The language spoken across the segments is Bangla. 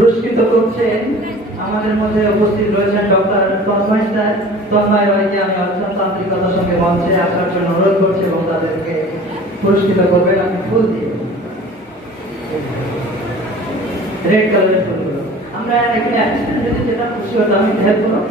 পুরস্কৃত করছেন আমাদের মধ্যে উপস্থিত রয়েছেন ডক্টর তন্ময় স্যার। তন্ময় রয়কে আমি অর্থতান্ত্রিকতার সঙ্গে মঞ্চে আসার জন্য অনুরোধ করছি এবং তাদেরকে পুরস্কৃত করবেন। আমি ফুল দিয়ে রেড কালারের ফুলগুলো আমরা এখানে অ্যাসিস্ট্যান্ট যদি যেটা খুশি হতো আমি হেল্প করো।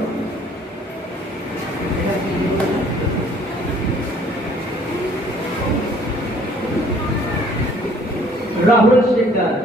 রাহুল শিকদার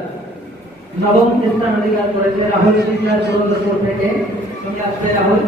নবম স্থান অধিকার করেছে। রাহুল শিকদার সুরেন্দ্রপুর থেকে। তুমি আসবে রাহুল,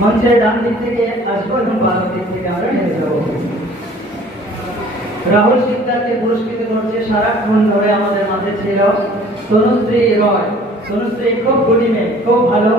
মঞ্চের ডান দিক থেকে আসবো এবং বাম দিক থেকে আমরা নিয়ে যাবো। রাহুল শিকদারকে পুরস্কৃত করছে সারাক্ষণ ধরে আমাদের মাঝে ছিল তনুশ্রী রয়। তনুশ্রী খুব গুণী মেয়ে, খুব ভালো।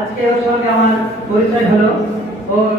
আজকে ওর সঙ্গে আমার পরিচয় হলো। ওর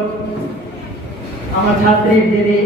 আমার ছাত্রী দিদি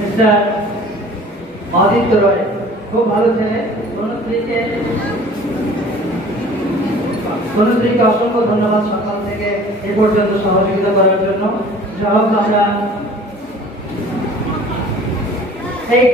মিস্টার আদিত্য রয়, খুব ভালো ছেলে। তনুশ্রীকে অসংখ্য ধন্যবাদ সকাল থেকে এ পর্যন্ত সহযোগিতা করার জন্য। যাহোক আমরা এই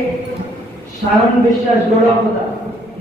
সায়ন বিশ্বাস গৌরবতা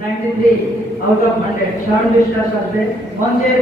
93 আউট অফ 100। সায়ন বিশ্বাস আসবে মঞ্চের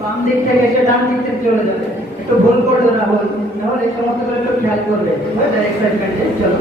বাম দিক থেকে এসে ডান দিক থেকে চলে যাবে। একটু ভুল করবে রাহুল, তাহলে এই সমস্ত করে একটু খেয়াল করবে এক্সাইটমেন্টে। চলো,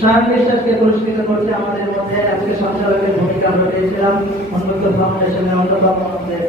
সায়ন বিশ্বাসকে পুরস্কৃত করছে আমাদের মধ্যে। আজকে সঞ্চালকের ভূমিকা আমরা পেয়েছিলাম উন্মুক্ত ফাউন্ডেশনের অন্যতম আমাদের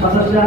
সদস্যা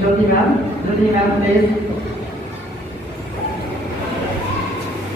জ্যোতি ম্যাম। Jyoti ma'am please.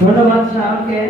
ধন্যবাদ সায়নকে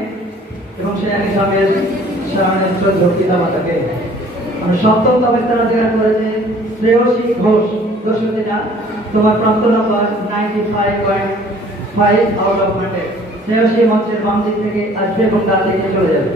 এবং সে একই সঙ্গে সায়নের পিতা মাতাকে। সপ্তম স্থান অধিকার করেছে শ্রেয়সী ঘোষ। দোষীরা তোমার প্রাপ্ত নম্বর 95.5 আউট অফ 100। শ্রেয়সী মঞ্চের বাম দিক থেকে আসবে এবং ডান দিকে চলে যাবে।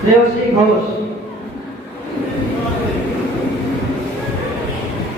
শ্রেয়সী ঘোষ,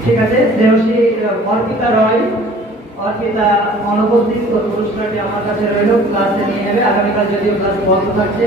ঠিক আছে। শ্রেয়সী অর্পিতা রয়, অর্পিতা অনুপস্থিত। পুরস্কারটি আমার কাছে রইল, ক্লাসে নিয়ে নেবে। আগামীকাল যদিও ক্লাস বন্ধ থাকছে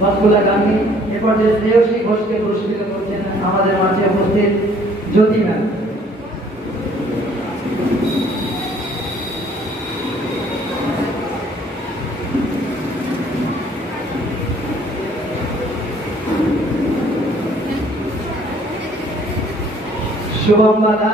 বসগুলা গান্ধী। এরপর যে শ্রেয়সী ঘোষকে পুরস্কৃত করছেন আমাদের মাঝে উপস্থিত জ্যোতি ম্যাম। শুভম বালা,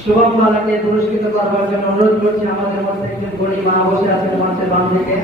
শুভম বালাকে পুরস্কৃত করবার জন্য অনুরোধ করছি। আমাদের মধ্যে একজন গরিব মা বসে আছেন মঞ্চের বাম দিকে।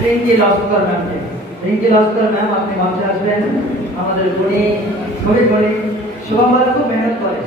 রিঙ্কি লস্কর ম্যামকে। রিঙ্কি লস্কর ম্যাম, আপনি মঞ্চে আসবেন। আমাদের গুণী, খুবই গুণী। শুভম বালা খুব মেহনত করে,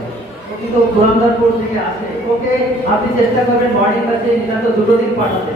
ও কিন্তু পুরন্দরপুর থেকে আসে। ওকে আপনি চেষ্টা করবেন বাড়ির কাছে নিতান্ত 2 দিন পাঠাতে।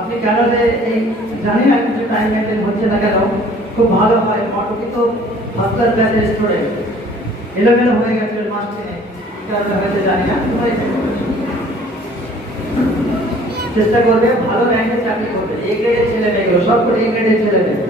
আপনি কেন যে এই জানি না কিছু টাইম মেনটেন হচ্ছে না কেন, খুব ভালো হয়। অটো কিন্তু মাস্টার ক্লাসের স্টুডেন্ট এলোমেলো হয়ে গেছে মাসে, কারণে হয়েছে জানি না। চেষ্টা করবে, ভালো ব্যাংকে চাকরি করবে। এ গ্রেডের ছেলে মেয়েগুলো সব করে এ গ্রেডের ছেলে মেয়ে।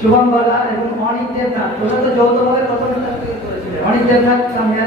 শুভম বালা এবং অনিক দেবনাথ, ওরা তো যৌথভাবে প্রথমে চাকরি করেছিলেন। অনিক দেবনাথ সামনে।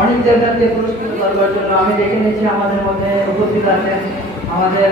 অনিক দেবনাথকে পুরস্কৃত করবার জন্য আমি দেখে নিচ্ছি আমাদের মধ্যে উপস্থিত আছেন আমাদের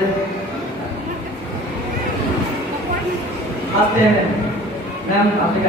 ম্যাম। আপনি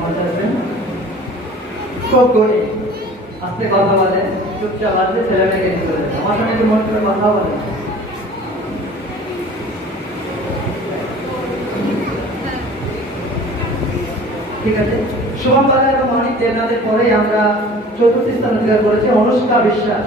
মঞ্চে আসবেন। খুব করে আস্তে কথা বলে, চুপচাপ আসবে, ছেলে মেয়েকে নিয়ে চলে যাবে। আমার সঙ্গে একটু মন করে কথা বলে। ঠিক আছে। শুভম বালা এবং অনিক দেবনাথের পরেই আমরা 4র্থ স্থান অধিকার করেছি অনুষ্কা বিশ্বাস।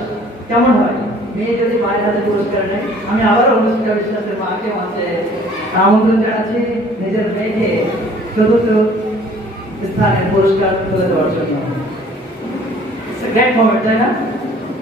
কেমন হয় মেয়ে যদি মায়ের হাতে পুরস্কার নেয়? আমি আবারও অনুষ্কা বিশ্বাসের মাকে মাঝে আমন্ত্রণ জানাচ্ছি নিজের মেয়েকে 4র্থ স্থানের পুরস্কার তুলে দেওয়ার জন্য। গ্রেট মোমেন্ট, তাই না?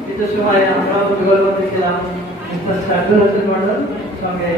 কিছু সময় আমরাও বিগল করতে ছিলাম মিস্টার শার্দুল হোসেন মন্ডল সঙ্গে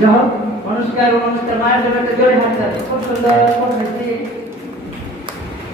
যাই হোক, অনুষ্কা এবং অনুষ্কার মায়ের জন্য একটা জোরে হাত আছে। খুব সুন্দর, খুব মিষ্টি।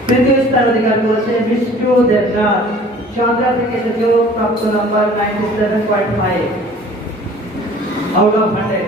3য় স্থান অধিকার করেছে বিষ্ণু দেবনাথ। চন্দ্রা থেকে এসেছে, প্রাপ্ত নম্বর 97.5 আউট অফ 100।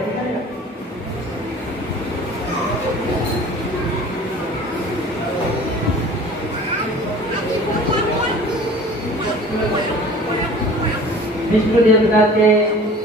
বিষ্ণু দেবনাথকে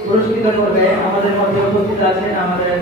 পুরস্কৃত করবে আমাদের মধ্যে উপস্থিত আছেন আমাদের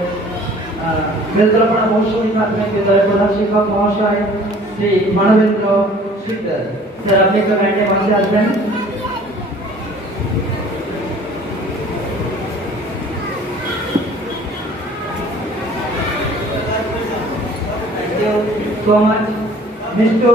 বেলতলাপাড়া মৌসুমী প্রাথমিক বিদ্যালয়ের প্রধান শিক্ষক মহাশয় শ্রী মানবেন্দ্র শিকদার। স্যার, আপনি একটু ব্যান্ডে মঞ্চে আসবেন। So much. মিষ্টু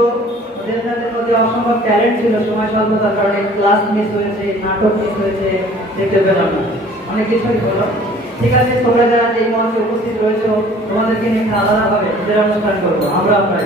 ওদের মধ্যে অসম্ভব ট্যালেন্ট ছিল, সময় স্বল্পতার কারণে ক্লাস মিস হয়েছে, নাটক মিস হয়েছে, দেখতে পেলাম না, অনেক কিছুই হলো। ঠিক আছে, তোমরা যারা এই মঞ্চে উপস্থিত রয়েছে তোমাদেরকে নিয়ে আলাদাভাবে নিজের অনুষ্ঠান করবো আমরা আপনার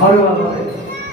ঘরোয়াভাবে।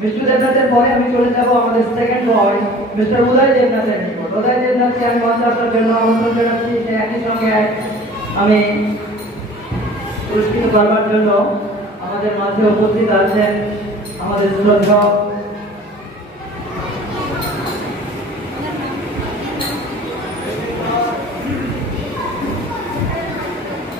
মিষ্টু দেবনাথের পরে আমি চলে যাব আমাদের সেকেন্ড বয় মিস্টার উদয় দেবনাথের নিকট। উদয় দেবনাথকে আমি মঞ্চে আসার জন্য আমন্ত্রণ জানাচ্ছি। সে একই সঙ্গে আমি পুরস্কৃত করবার জন্য আমাদের মাঝে উপস্থিত আছেন আমাদের শ্রদ্ধা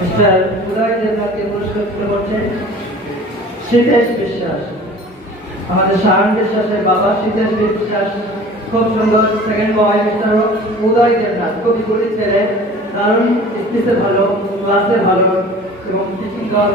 মিস্টার উদয় দেবনাথকে পুরস্কৃত করছেন সিদ্ধেশ বিশ্বাস, আমাদের সায়ন বিশ্বাসের বাবা সিদ্ধেশ বিশ্বাস। খুব সুন্দর সেকেন্ড বয় মিস্টার উদয় দেবনাথ, খুবই গরিব ছেলে, দারুণ স্পিচে ভালো, ক্লাসে ভালো এবং টিচিং দেওয়ার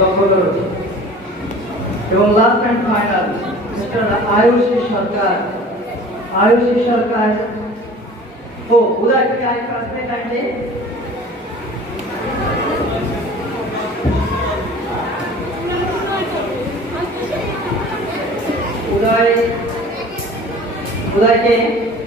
দক্ষতা রয়েছে। এবং last and final mister Ayushi Sarkar. Ayushi Sarkar ও উদয় থেকে আরেকটু আসবে কাইন্ডলি।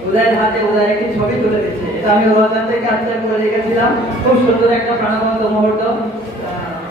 উদয়ের হাতে উদয় একটি ছবি তুলে দিচ্ছে, এটা আমি ওখান থেকে ক্যাপচার করে রেখেছিলাম। খুব সুন্দর একটা প্রাণবন্ত মুহূর্ত।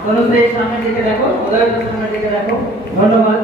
অনুযায়ী সামনের দিকে দেখো, উদয়ের সামনের দিকে দেখো। ধন্যবাদ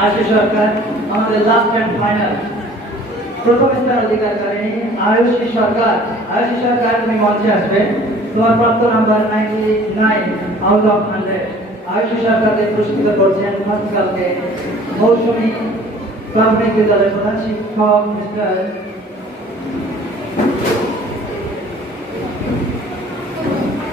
আয়ুষী সরকার। আমাদের লাস্ট অ্যান্ড ফাইনাল প্রথম স্থান অধিকারকারিণী আয়ুষী সরকার। আয়ুষী সরকার তুমি মঞ্চে আসবে, তোমার প্রাপ্ত নাম্বার 99 আউট অফ 100। আয়ুষী সরকারকে পুরস্কৃত করছেন গতকালকে মৌসুমী প্রাথমিক বিদ্যালয়ের প্রধান শিক্ষক মিস্টার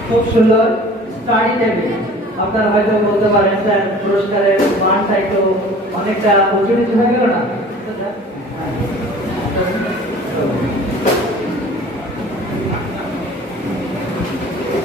খুব সুন্দর স্টাডি টেবিল। আপনারা হয়তো বলতে পারেন স্যার পুরস্কারের মানটা একটু অনেকটা উঁচু নিচু হয়ে গেল না?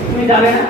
তুমি যাবে না?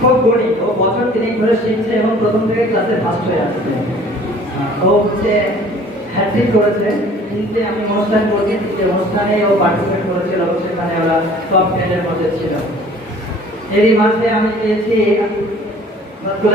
খুব গণিত ও বছর 3 ধরে শিখছে এবং প্রথম থেকে ক্লাসে ফার্স্ট হয়ে আসছে। ও হচ্ছে হ্যাট্রিক করেছে। কিন্তু আমি অনুষ্ঠান করছি, যে অনুষ্ঠানে ও পার্টিসিপেট করেছিল এবং সেখানে ওরা টপ 10 এর মধ্যে ছিল। এরই মাঝে আমি পেয়েছি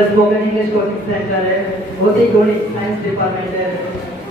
স্পোকেন ইংলিশ কোচিং সেন্টারের অতি গণিত সায়েন্স ডিপার্টমেন্টের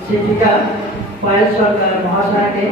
শিক্ষিকা পায়েল সরকার মহাশয়াকে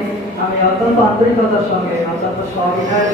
আমি অত্যন্ত আন্তরিকতার সঙ্গে অত্যন্ত সহবিনয়ের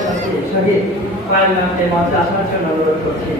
সহিত পায়েল ম্যামকে মঞ্চে আসার জন্য অনুরোধ করছি।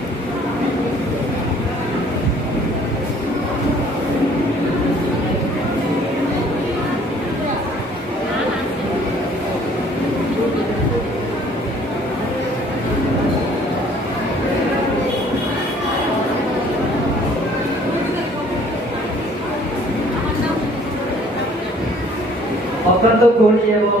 অত্যন্ত গণী এবং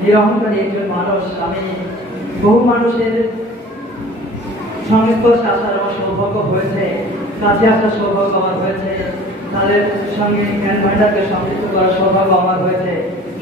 নিরহংকারী একজন মানুষ। আমি বহু মানুষের সংস্পর্শে আসার আমার সৌভাগ্য হয়েছে, কাছে আসার সৌভাগ্য আমার হয়েছে, তাদের সঙ্গে জ্ঞান ভান্ডারকে সমৃদ্ধ করার সৌভাগ্য আমার হয়েছে।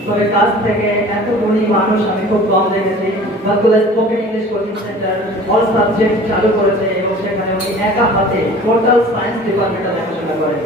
তবে কাছ থেকে এত গুণী মানুষ আমি খুব কম দেখেছি। Bankura spoken English coaching centre all subject চালু করেছে এবং সেখানে উনি একা হাতে টোটাল সায়েন্স ডিপার্টমেন্টটা দেখাশোনা করেন।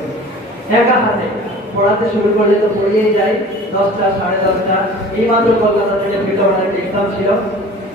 একা হাতে পড়াতে শুরু করলে তো পড়িয়েই যায় 10টা 10:30টা। এই মাত্র কলকাতা থেকে ভিতরে একটা এক্সাম ছিল।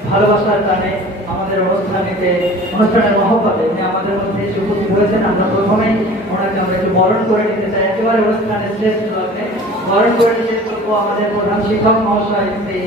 ভালোবাসার টানে আমাদের অনুষ্ঠানের মহব্বতে উনি আমাদের মধ্যে এসে উপস্থিত হয়েছেন। আমরা প্রথমেই ওনাকে আমরা একটু বরণ করে নিতে চাই, একেবারে অনুষ্ঠানের শেষ লগ্নে বরণ করে নিতে করবো আমাদের প্রধান শিক্ষক মহাশয় শ্রী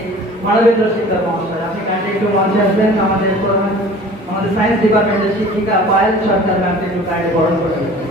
মানবেন্দ্র শিকদার মহাশয়। আপনি কাইন্ডলি একটু মঞ্চে আসবেন। আমাদের সায়েন্স ডিপার্টমেন্টের শিক্ষিকা পায়েল সরকার ম্যামকে একটু কাইন্ডলি বরণ করে নেবেন।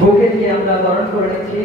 বুকে দিয়ে আমরা বরণ করে নিচ্ছি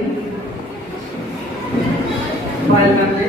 পায়েল ম্যামকে।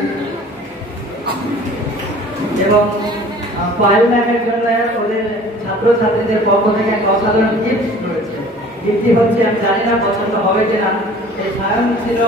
এবং পায়েল ম্যামের জন্য ওদের ছাত্রছাত্রীদের পক্ষ থেকে একটা অসাধারণ গিফট রয়েছে। গিফটটি হচ্ছে, আমি জানি না পছন্দ হবে কিনা, এই সায়ন ছিল,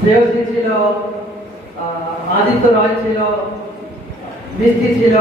শ্রেয়সী ছিল, আদিত্য রয় ছিল, মিষ্টি ছিল,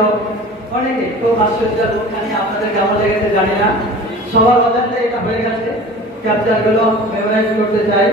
অনেকে। খুব আশ্চর্য ওখানে আপনাদের কেমন লেগেছে জানি না, সবার অজান্তে এটা হয়ে গেছে। ক্যাপচার গুলো মেমোরাইজ করতে চাই।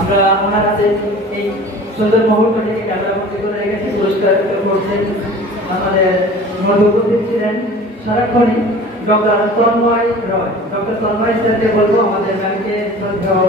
আমরা ওনার হাতে এই সুন্দর মুহূর্তটিকে ক্যামেরা বন্দী করে রেখেছি। পুরস্কার করছেন আমাদের মধ্যে উপস্থিত ছিলেন সারাক্ষণই ডক্টর তন্ময় রয়। ডক্টর তন্ময় স্যারকে বলবো আমাদের ব্যাংকে শ্রদ্ধেয়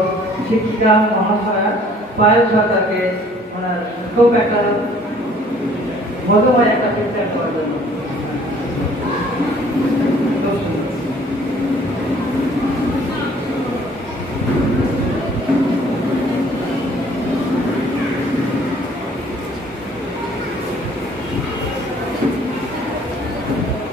শিক্ষিকা মহাশয়া পায়েল সরকারকে ওনার খুব একটা মধুময় একটা পিকচার করার জন্য।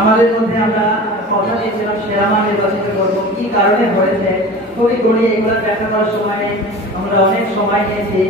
আমাদের মধ্যে আমরা কথা দিয়েছিলাম সেরা মা নির্বাচিত করবো, কি কারণে হয়েছে খুবই করি এগুলো ব্যাখ্যা করার সময় আমরা অনেক সময় নিয়েছি।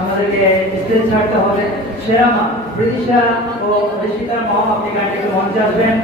আমাদেরকে স্টেজ ছাড়তে হবে। সেরা মা বৃদিশা ও ঋষিকার মা আপনি গানটি একটু মঞ্চে আসবেন।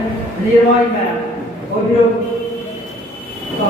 নির্ময় ম্যাম, অভিরূপ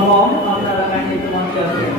মম আপনারা গানটি একটু মঞ্চে আসবেন।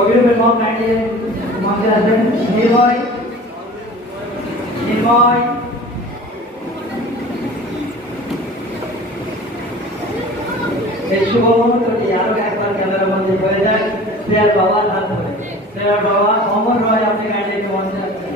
অভিরূপের মম গানটি মঞ্চে আসবেন। নির্ময় নির্ময় এই শুভ মুহূর্তটি আরো একবার ক্যামেরা বন্দী হয়ে যায়। শ্রেয়ার বাবা হাত ধরে, শ্রেয়ার বাবা অমর রয় আপনি গানটি মঞ্চে আসছেন।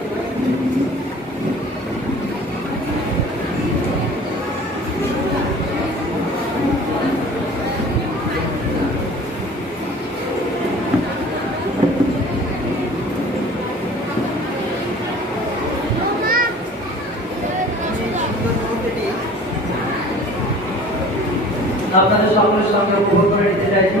আপনাদের সকলের সঙ্গে উপভোগ করে নিতে চাইছি।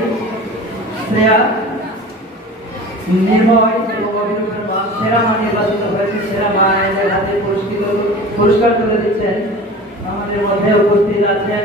শ্রেয়া, নির্ময় এবং অভিরূপের মা সেরা মা নির্বাচিত হয়েছে। সেরা মায়ের হাতে পুরস্কার তুলে দিচ্ছেন। আমাদের মধ্যে উপস্থিত আছেন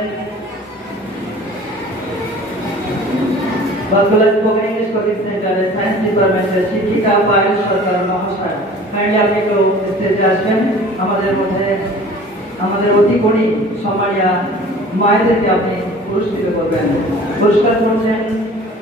বাগলা স্পোকেন ইংলিশ কোচিং সেন্টারের সায়েন্স ডিপার্টমেন্টের শিক্ষিকা পায়েল সরকার মহাশয়, কাইন্ডলি আপনি একটু স্টেজে আসবেন। আমাদের মধ্যে আমাদের অতি গণী সম্মানিয়া মায়েদেরকে আপনি পুরস্কৃত করবেন। পুরস্কার করছেন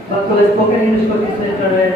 বাগলা স্পোকেন ইংলিশ কোচিং সেন্টারের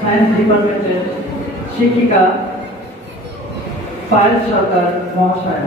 সায়েন্স ডিপার্টমেন্টের শিক্ষিকা পায়েল সরকার মহাশয়।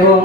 এবং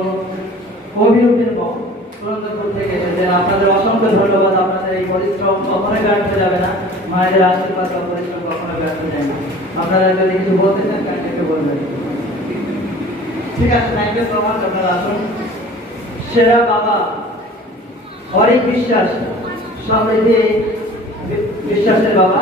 অভিরূপের মম সুরেন্দ্রপুর থেকে এসেছেন। আপনাদের অসংখ্য ধন্যবাদ। আপনাদের এই পরিশ্রম কখনোই ব্যর্থ যাবে না। মায়েদের আশীর্বাদ বা পরিশ্রম কখনো ব্যর্থ যায় না। আপনারা যদি কিছু বলতে চান কাকে বলবেন। ঠিক আছে, থ্যাংক ইউ সো মাচ। আপনারা আসুন। সেরা বাবা অরিক বিশ্বাস, সমৃদ্ধি বিশ্বাসের বাবা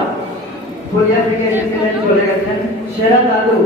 ফুলিয়া থেকে এসেছিলেন, চলে গেছেন। সেরা দাদু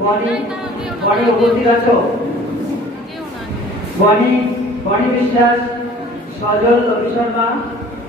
বনি উপস্থিত আছো? বনি বিশ্বাস, সজল রবি শর্মা,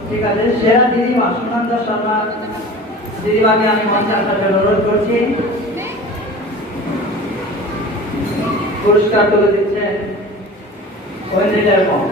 ঠিক আছে। সেরা দিদিমা সুনন্দা শর্মা, দিদিমাকে আমি মঞ্চে আসার জন্য অনুরোধ করছি। পুরস্কার তুলে দিচ্ছেন ওয়েন্দ্রিটার মম,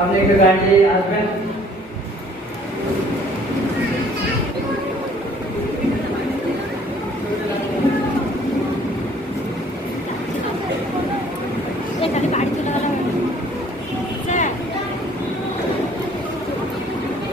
আপনি একটু গাড়ি আসবেন।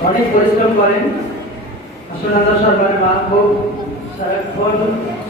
অনেক পরিশ্রম করেন সুনন্দা শর্মার মা, খুব সারাক্ষণ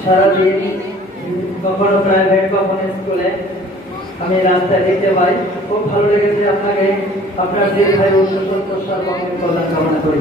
সারাদিন, কখনো প্রাইভেট কখনো স্কুলে। আমি রাস্তায় দেখতে পাই। খুব ভালো লেগেছে। আপনাকে আপনার দীর্ঘায়ু সুস্থ প্রসার প্রদান কামনা করি।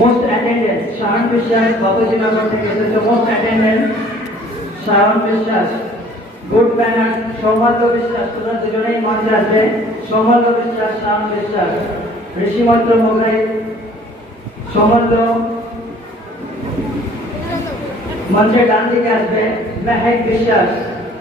মোস্ট অ্যাটেন্ডেন্স শায়ন বিশ্বাস বাপুজিনগর থেকে এসেছে। মোস্ট অ্যাটেন্ডেন্স শায়ন বিশ্বাস। গুড ব্যানার সৌমাল্য বিশ্বাস। তোমরা দুজনেই মঞ্চে আসবে। সৌমাল্য বিশ্বাস, শায়ন বিশ্বাস। ঋষিমন্ত্র মোগলাই, সৌমাল্য মঞ্চের ডান দিকে আসবে। মেহেক বিশ্বাস,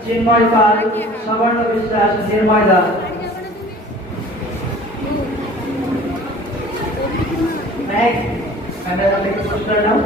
চিন্ময় পাল, সবর্ণ বিশ্বাস, নির্ময় দাস। মেহেক ক্যামেরা থেকে পুরস্কার নাও।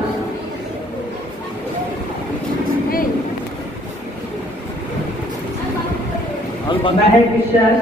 মেহেক বিশ্বাস,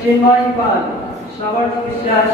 চিন্ময় পাল, সবর্ণ বিশ্বাস,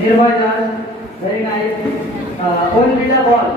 নির্ময় দাস। Very nice. ঐন্দ্রিলা বল,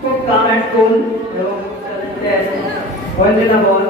খুব কাম অ্যান্ড কুল এবং ঐন্দ্রিলা বল।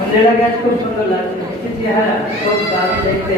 ঐন্দ্রিলাকে খুব সুন্দর লাগছে। চেহারা খুব দারুণ দেখতে।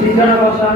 সিদ্ধানা বসা।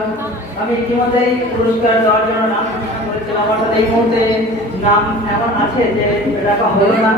আমি ইতিমধ্যেই পুরস্কার দেওয়ার জন্য নাম করেছিলাম। অর্থাৎ এই মুহূর্তে নাম এমন আছে যে ডাকা হলো না,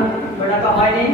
ডাকা হয়নি।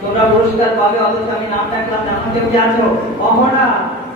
তোমরা পুরস্কার পাবে, অথচ আমি নাম ডাকলাম না। এখন কেউ আছো? অহনা,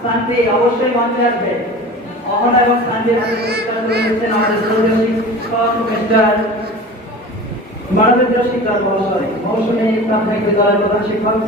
শান্তি অবশ্যই মঞ্চে আসবে। অহনা এবং শান্তির হাতে পুরস্কার তুলে দিচ্ছেন আমাদের শ্রদ্ধেয় শিক্ষক মিস্টার মানবেন্দ্র শিকদার মহাশয়। মৌসুমী প্রাথমিক বিদ্যালয়ের প্রধান শিক্ষক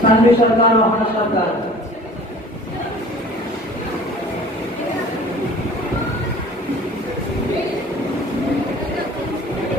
শান্তি সরকার, অহনা সরকার।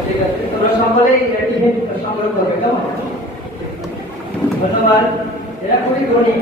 ঠিক আছে, তোমরা সকলেই সংগ্রহ করবে, কেমন? ধন্যবাদ। এরা খুবই ধনী।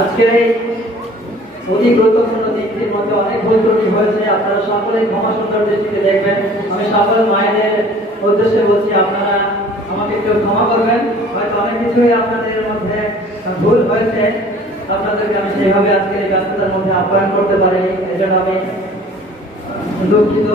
আজকের এই অতি গুরুত্বপূর্ণ দিকটির মধ্যে অনেক ভুল ত্রুটি হয়েছে। আপনারা সকলেই ক্ষমা সুন্দর দৃষ্টিতে দেখবেন। আমি সকল মায়েদের উদ্দেশ্যে বলছি, আপনারা আমাকে একটু ক্ষমা করবেন। হয়তো অনেক কিছুই আপনাদের মধ্যে ভুল হয়েছে। আপনাদেরকে আমি সেইভাবে আজকে এই ব্যস্ততার মধ্যে আপ্যায়ন করতে পারিনি, এজন্য আমি দুঃখিত।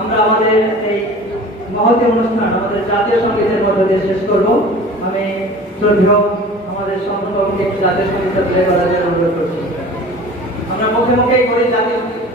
আমরা আমাদের এই মহতী অনুষ্ঠান আমাদের জাতীয় সঙ্গীতের মধ্যে দিয়ে শেষ করব। আমি শ্রদ্ধেয় আমাদের সম্পর্কে একটু জাতীয় সঙ্গীতটা প্লে করার জন্য অনুরোধ করছি। আমরা মুখে মুখেই করি জাতীয় সঙ্গীত।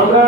আমরা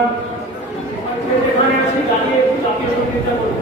যেখানে আছি জাতীয় সঙ্গীতটা করব।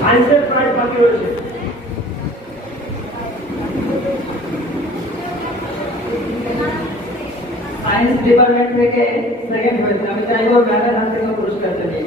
সায়েন্সের প্রায় বাকি রয়েছে। সায়েন্স ডিপার্টমেন্ট থেকে সেকেন্ড হয়েছে। আমি চাইবো ম্যামের হাত থেকে পুরস্কারটা নিয়ে।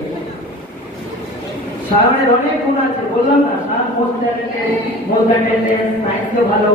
শায়নের অনেক গুণ আছে, বললাম না, শায়ন মোস্ট অ্যাটেন্ডেন্ট, সায়েন্সও ভালো,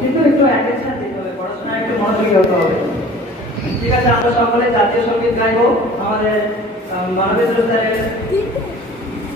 কিন্তু একটু অ্যাটেনশন দিতে হবে, পড়াশোনায় একটু মনোযোগী হতে হবে। ঠিক আছে, আমরা সকলে জাতীয় সঙ্গীত গাইবো আমাদের মানবেন্দ্র স্যারের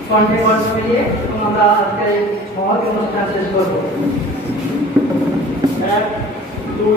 কণ্ঠে কণ্ঠ মিলিয়ে, এবং আমরা আজকে মহৎ অনুষ্ঠান শেষ করবো। 1 2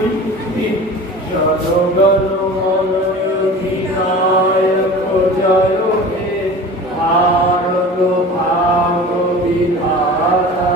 3 জনগণমনধিনায়ক জয় হে ভারত ভাগ বিধাতা।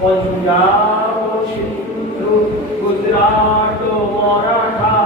পঞ্জাব সিন্ধু গুজরাট মারাঠা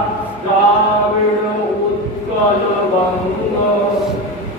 দ্রাবিড় উৎকল বঙ্গ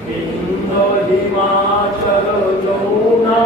বিন্ধ্য হিমাচল যমুনা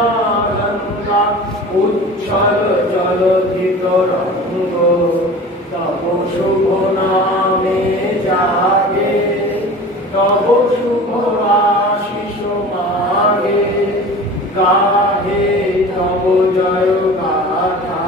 গঙ্গা উচ্ছল জলধি তরঙ্গ। তব শুভ নামে জাগে, তব শুভ আশিস মাগে, গাহে তব জয় গাথা।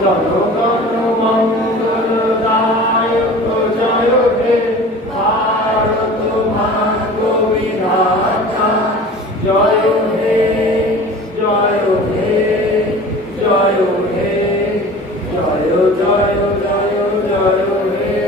জনগণ মঙ্গল দায়ক জয় হে ভারত ভাগ্য বিধাতা। জয় হে জয় হে জয় হে জয় জয় জয় জয় হে।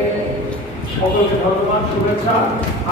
সকলকে ধন্যবাদ, শুভেচ্ছা।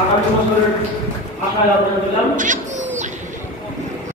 আগামী বছরের আশায় আপনারা দিলাম।